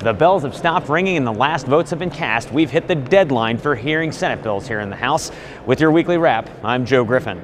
The bells have stopped ringing and the last votes have been cast. We've hit the deadline for hearing Senate bills here in the House. With your weekly wrap, I'm Joe Griffin.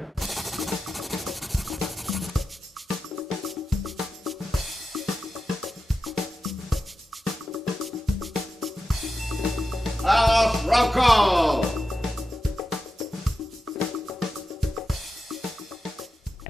Roll call.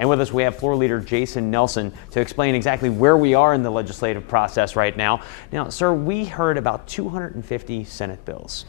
And with us, we have Floor Leader Jason Nelson to explain exactly where we are in the legislative process right now. Now, sir, we heard about 250 Senate bills.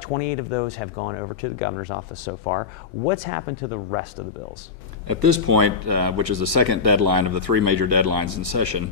28 of those have gone over to the governor's office so far. What's happened to the rest of the bills? At this point, which is the second deadline of the three major deadlines in session,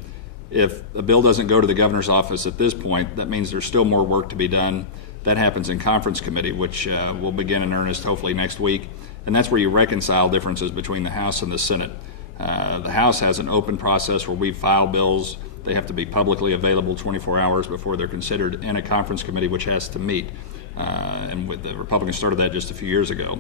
if a bill doesn't go to the governor's office at this point, that means there's still more work to be done. That happens in conference committee, which will begin in earnest hopefully next week. And that's where you reconcile differences between the House and the Senate. The House has an open process where we file bills. They have to be publicly available 24 hours before they're considered in a conference committee, which has to meet. And the Republicans started that just a few years ago.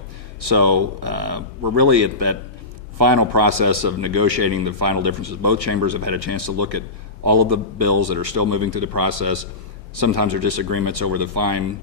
So we're really at that final process of negotiating the final differences. Both chambers have had a chance to look at all of the bills that are still moving through the process. Sometimes there are disagreements over the fine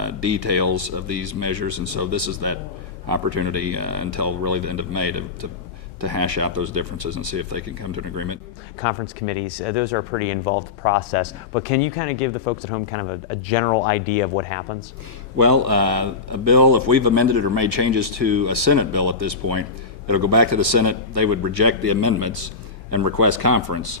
details of these measures, and so this is that opportunity until really the end of May to hash out those differences and see if they can come to an agreement. Conference committees, those are a pretty involved process, but can you kind of give the folks at home kind of a general idea of what happens? Well, a bill, if we've amended it or made changes to a Senate bill at this point, it'll go back to the Senate. They would reject the amendments and request conference.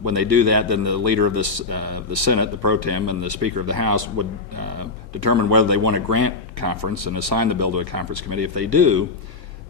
When they do that, then the leader of the Senate, the pro tem, and the Speaker of the House would determine whether they want to grant conference and assign the bill to a conference committee. If they do,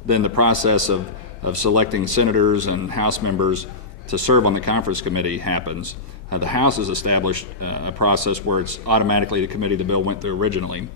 then the process of selecting senators and House members to serve on the conference committee happens. The House has established a process where it's automatically the committee the bill went through originally.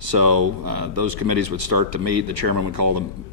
So those committees would start to meet. The chairman would call them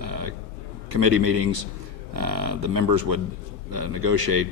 committee meetings. The members would negotiate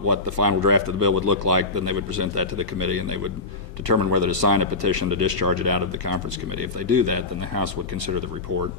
what the final draft of the bill would look like. Then they would present that to the committee and they would determine whether to sign a petition to discharge it out of the conference committee. If they do that, then the House would consider the report.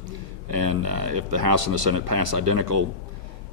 And if the House and the Senate pass identical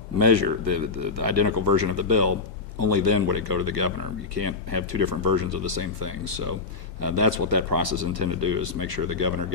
measure, the identical version of the bill, only then would it go to the governor. You can't have two different versions of the same thing. So that's what that process is intended to do, is make sure the governor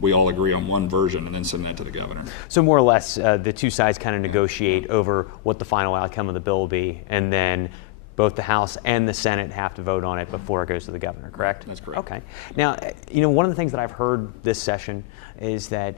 we all agree on one version and then send that to the governor. So more or less, the two sides kind of negotiate over what the final outcome of the bill will be, and then both the House and the Senate have to vote on it before it goes to the governor, correct? That's correct. Okay. Now, one of the things that I've heard this session is that,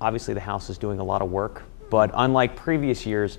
obviously the House is doing a lot of work, but unlike previous years,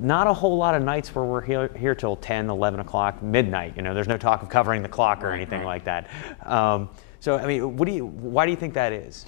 not a whole lot of nights where we're here till 10, 11 o'clock, midnight. There's no talk of covering the clock or anything like that. So, why do you think that is?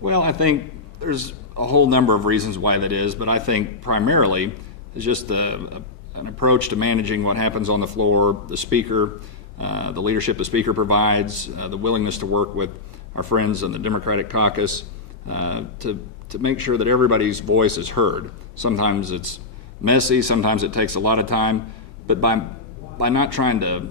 Well, I think there's a whole number of reasons why that is, but I think primarily is just an approach to managing what happens on the floor. The Speaker, the leadership the Speaker provides, the willingness to work with our friends in the Democratic caucus to make sure that everybody's voice is heard. Sometimes it's messy, sometimes it takes a lot of time, but by not trying to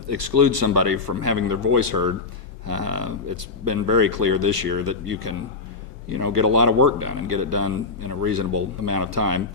exclude somebody from having their voice heard, it's been very clear this year that you can get a lot of work done and get it done in a reasonable amount of time.